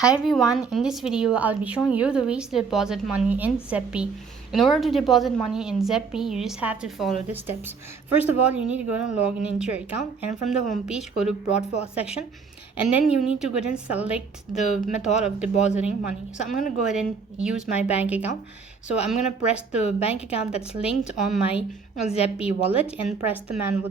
Hi everyone, in this video I'll be showing you the ways to deposit money in Zebpay. In order to deposit money in Zebpay, you just have to follow the steps. First of all, you need to go and log in into your account, and from the home page go to broadcast section, and then you need to go ahead and select the method of depositing money. So I'm going to go ahead and use my bank account. So I'm going to press the bank account that's linked on my Zebpay wallet and press the manual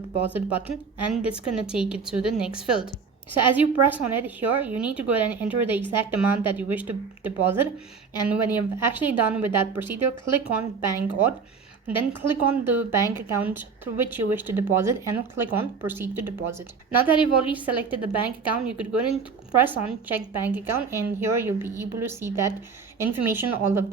deposit button, and it's going to take you to the next field. So as you press on it here, you need to go ahead and enter the exact amount that you wish to deposit. And when you've actually done with that procedure, click on bank auth, and then click on the bank account through which you wish to deposit and click on proceed to deposit. Now that you've already selected the bank account, you could go ahead and press on check bank account, and here you'll be able to see that information, all of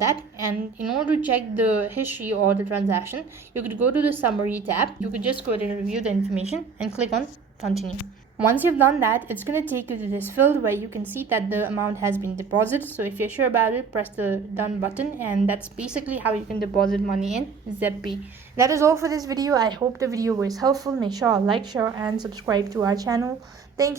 that. And in order to check the history or the transaction, you could go to the summary tab. You could just go ahead and review the information and click on continue. Once you've done that, it's going to take you to this field where you can see that the amount has been deposited. So if you're sure about it, press the done button, and that's basically how you can deposit money in Zebpay. That is all for this video. I hope the video was helpful. Make sure to like, share and subscribe to our channel. Thank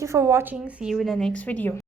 you for watching. See you in the next video.